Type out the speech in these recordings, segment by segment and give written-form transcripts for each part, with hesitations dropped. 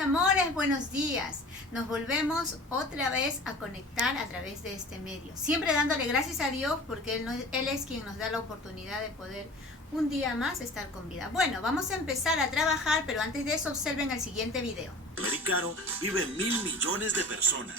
amores, buenos días. Nos volvemos otra vez a conectar a través de este medio. Siempre dándole gracias a Dios porque Él es quien nos da la oportunidad de poder un día más estar con vida. Bueno, vamos a empezar a trabajar, pero antes de eso observen el siguiente video. Americano vive 1.000 millones de personas.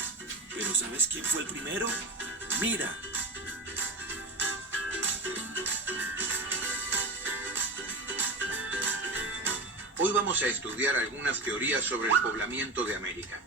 ¿Pero sabes quién fue el primero? Mira. Hoy vamos a estudiar algunas teorías sobre el poblamiento de América.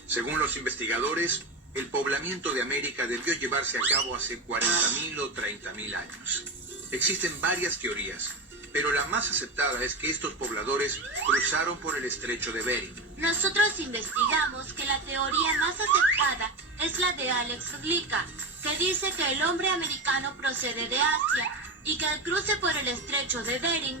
Según los investigadores, el poblamiento de América debió llevarse a cabo hace 40.000 o 30.000 años. Existen varias teorías, pero la más aceptada es que estos pobladores cruzaron por el estrecho de Bering. Nosotros investigamos que la teoría más aceptada es la de Alex Glica, que dice que el hombre americano procede de Asia y que el cruce por el estrecho de Bering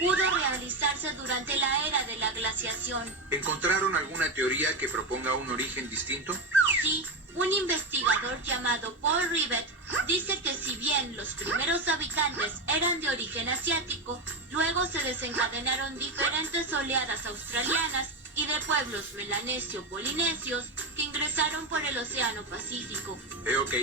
pudo realizarse durante la era de la glaciación. ¿Encontraron alguna teoría que proponga un origen distinto? Sí, un investigador llamado Paul Rivet dice que si bien los primeros habitantes eran de origen asiático, luego se desencadenaron diferentes oleadas australianas y de pueblos melanesio-polinesios que ingresaron por el Océano Pacífico. Veo que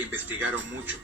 investigaron mucho.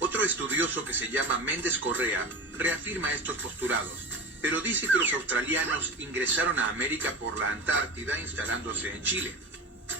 Otro estudioso que se llama Méndez Correa reafirma estos postulados, pero dice que los australianos ingresaron a América por la Antártida instalándose en Chile.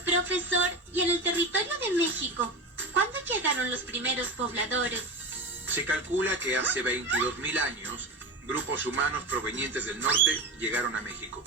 Profesor, ¿y en el territorio de México, cuándo llegaron los primeros pobladores? Se calcula que hace 22.000 años, grupos humanos provenientes del norte llegaron a México.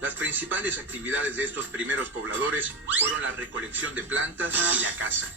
Las principales actividades de estos primeros pobladores fueron la recolección de plantas y la caza.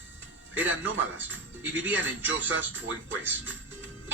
Eran nómadas y vivían en chozas o en cués.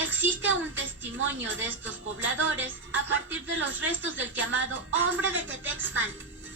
Existe un testimonio de estos pobladores a partir de los restos del llamado hombre de Tetexpan,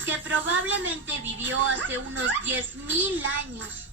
que probablemente vivió hace unos 10.000 años.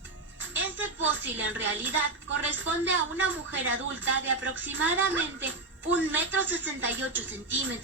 Ese fósil en realidad corresponde a una mujer adulta de aproximadamente 1,68 m.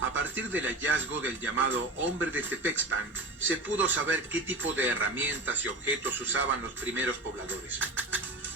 A partir del hallazgo del llamado hombre de Tepexpan, se pudo saber qué tipo de herramientas y objetos usaban los primeros pobladores.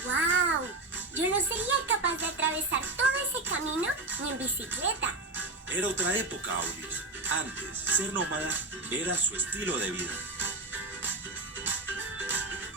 ¡Wow! Yo no sería capaz de atravesar todo ese camino ni en bicicleta. Era otra época, Auris. Antes, ser nómada era su estilo de vida.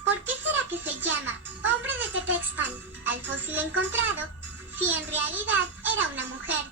¿Por qué será que se llama hombre de Tetexpan al fósil encontrado si en realidad era una mujer?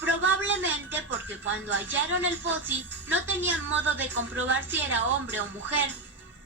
Probablemente porque cuando hallaron el fósil no tenían modo de comprobar si era hombre o mujer,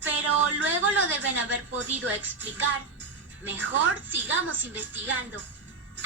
pero luego lo deben haber podido explicar. Mejor sigamos investigando.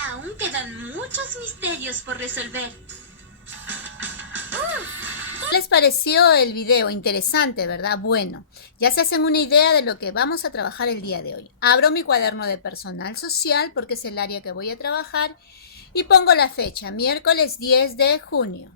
Aún quedan muchos misterios por resolver. ¿Qué les pareció el video? Interesante, ¿verdad? Bueno, ya se hacen una idea de lo que vamos a trabajar el día de hoy. Abro mi cuaderno de personal social porque es el área que voy a trabajar y pongo la fecha, miércoles 10 de junio.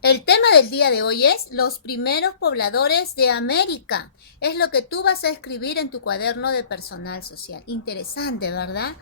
El tema del día de hoy es los primeros pobladores de América. Es lo que tú vas a escribir en tu cuaderno de personal social. Interesante, ¿verdad?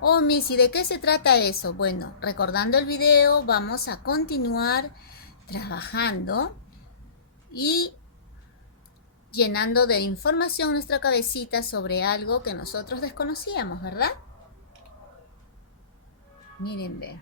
Oh, Missy, ¿de qué se trata eso? Bueno, recordando el video, vamos a continuar trabajando y llenando de información nuestra cabecita sobre algo que nosotros desconocíamos, ¿verdad? Miren, ve.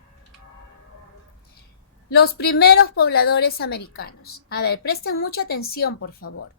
Los primeros pobladores americanos. A ver, presten mucha atención, por favor.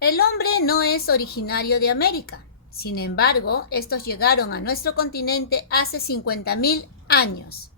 El hombre no es originario de América. Sin embargo, estos llegaron a nuestro continente hace 50.000 años.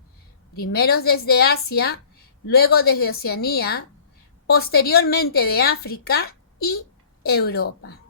Primero desde Asia, luego desde Oceanía, posteriormente de África y Europa.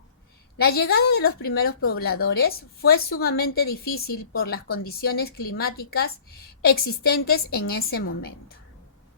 La llegada de los primeros pobladores fue sumamente difícil por las condiciones climáticas existentes en ese momento.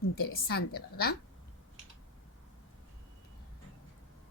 Interesante, ¿verdad?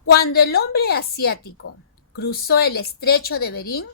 Cuando el hombre asiático cruzó el estrecho de Bering,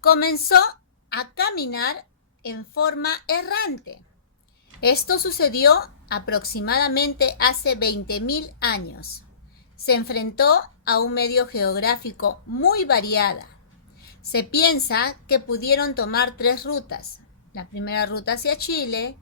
comenzó a caminar en forma errante. Esto sucedió aproximadamente hace 20.000 años. Se enfrentó a un medio geográfico muy variado. Se piensa que pudieron tomar 3 rutas. La primera ruta hacia Chile,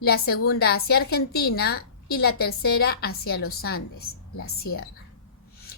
la segunda hacia Argentina y la tercera hacia los Andes, la sierra.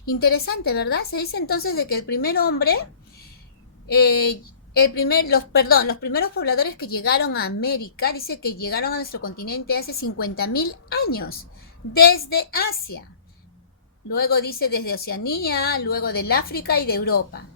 Interesante, ¿verdad? Se dice entonces de que el primer hombre los primeros pobladores que llegaron a América, dice que llegaron a nuestro continente hace 50.000 años, desde Asia. Luego dice desde Oceanía, luego del África y de Europa.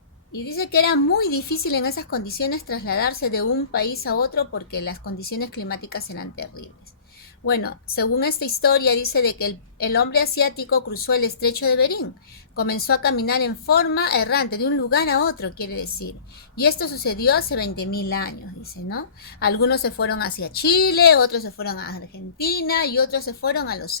Y dice que era muy difícil en esas condiciones trasladarse de un país a otro porque las condiciones climáticas eran terribles. Bueno, según esta historia dice de que el hombre asiático cruzó el estrecho de Bering, comenzó a caminar en forma errante de un lugar a otro, quiere decir. Y esto sucedió hace 20.000 años, dice, ¿no? Algunos se fueron hacia Chile, otros se fueron a Argentina y otros se fueron a los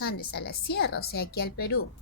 Andes, a la sierra, o sea, aquí al Perú.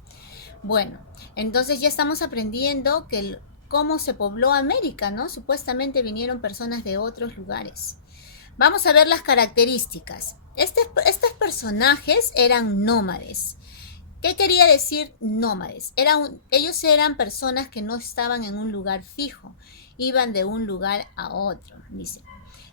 Bueno, entonces ya estamos aprendiendo que cómo se pobló América, ¿no? Supuestamente vinieron personas de otros lugares. Vamos a ver las características. Estos personajes eran nómades. ¿Qué quería decir nómades? Ellos eran personas que no estaban en un lugar fijo, iban de un lugar a otro, dice.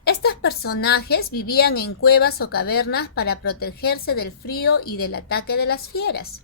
Estos personajes vivían en cuevas o cavernas para protegerse del frío y del ataque de las fieras.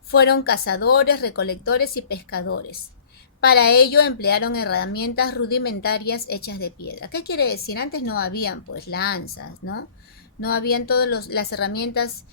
Fueron cazadores, recolectores y pescadores. Para ello emplearon herramientas rudimentarias hechas de piedra. ¿Qué quiere decir? Antes no habían pues lanzas, ¿no? No habían todas las herramientas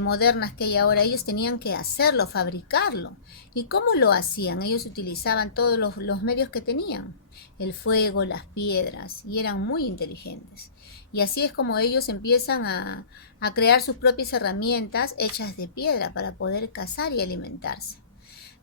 modernas que hay ahora. Ellos tenían que hacerlo, fabricarlo. ¿Y cómo lo hacían? Ellos utilizaban todos los medios que tenían. El fuego, las piedras, y eran muy inteligentes. Y así es como ellos empiezan a crear sus propias herramientas hechas de piedra para poder cazar y alimentarse.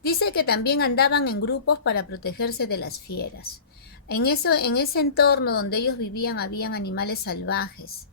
Dice que también andaban en grupos para protegerse de las fieras. En ese entorno donde ellos vivían habían animales salvajes,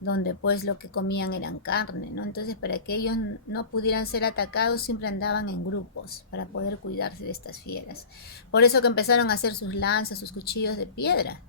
donde pues lo que comían eran carne, ¿no? Entonces para que ellos no pudieran ser atacados siempre andaban en grupos para poder cuidarse de estas fieras. Por eso que empezaron a hacer sus lanzas, sus cuchillos de piedra.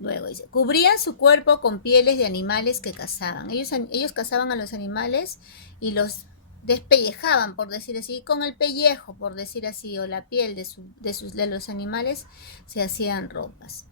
Luego dice, cubrían su cuerpo con pieles de animales que cazaban. Ellos cazaban a los animales y los despellejaban, por decir así, con el pellejo, por decir así, o la piel de los animales se hacían ropas.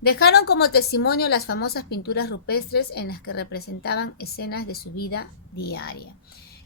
Dejaron como testimonio las famosas pinturas rupestres en las que representaban escenas de su vida diaria.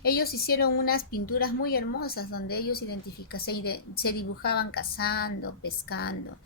Ellos hicieron unas pinturas muy hermosas donde ellos se dibujaban cazando, pescando.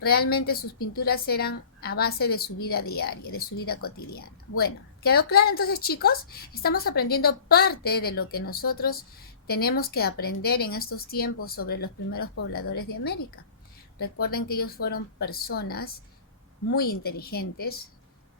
Realmente sus pinturas eran a base de su vida diaria, de su vida cotidiana. Bueno, ¿quedó claro entonces, chicos? Estamos aprendiendo parte de lo que nosotros tenemos que aprender en estos tiempos sobre los primeros pobladores de América. Recuerden que ellos fueron personas muy inteligentes,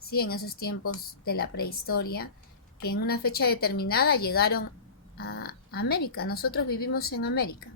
¿sí? En esos tiempos de la prehistoria, que en una fecha determinada llegaron a América. Nosotros vivimos en América.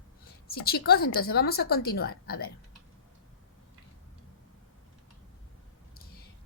Sí, chicos, entonces vamos a continuar. A ver.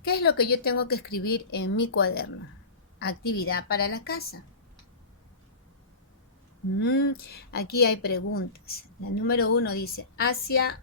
¿Qué es lo que yo tengo que escribir en mi cuaderno? Actividad para la casa. Aquí hay preguntas. La número 1 dice, acá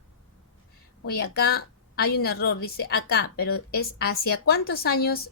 hay un error, dice acá, pero es ¿hacia cuántos años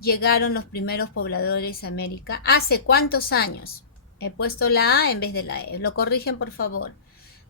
llegaron los primeros pobladores a América? ¿Hace cuántos años? He puesto la A en vez de la E. Lo corrigen, por favor.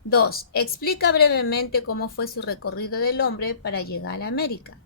2. Explica brevemente cómo fue su recorrido del hombre para llegar a América.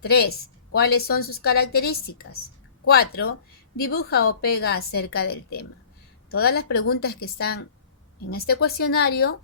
3. ¿Cuáles son sus características? 4. Dibuja o pega acerca del tema. Todas las preguntas que están en este cuestionario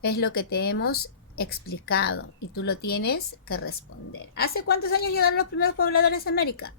es lo que te hemos explicado y tú lo tienes que responder. ¿Hace cuántos años llegaron los primeros pobladores a América?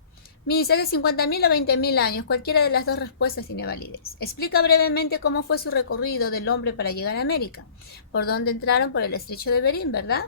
Dice, hace 50.000 o 20.000 años. Cualquiera de las dos respuestas tiene validez. Explica brevemente cómo fue su recorrido del hombre para llegar a América. ¿Por dónde entraron? Por el estrecho de Bering, ¿verdad?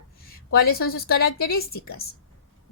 ¿Cuáles son sus características?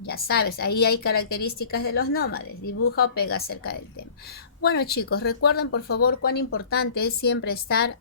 Ya sabes, ahí hay características de los nómades. Dibuja o pega acerca del tema. Bueno, chicos, recuerden por favor cuán importante es siempre estar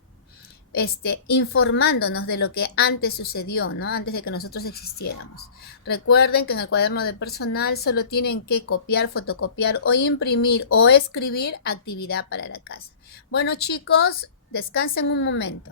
informándonos de lo que antes sucedió, ¿no? Antes de que nosotros existiéramos. Recuerden que en el cuaderno de personal solo tienen que copiar, fotocopiar o imprimir o escribir actividad para la casa. Bueno, chicos, descansen un momento.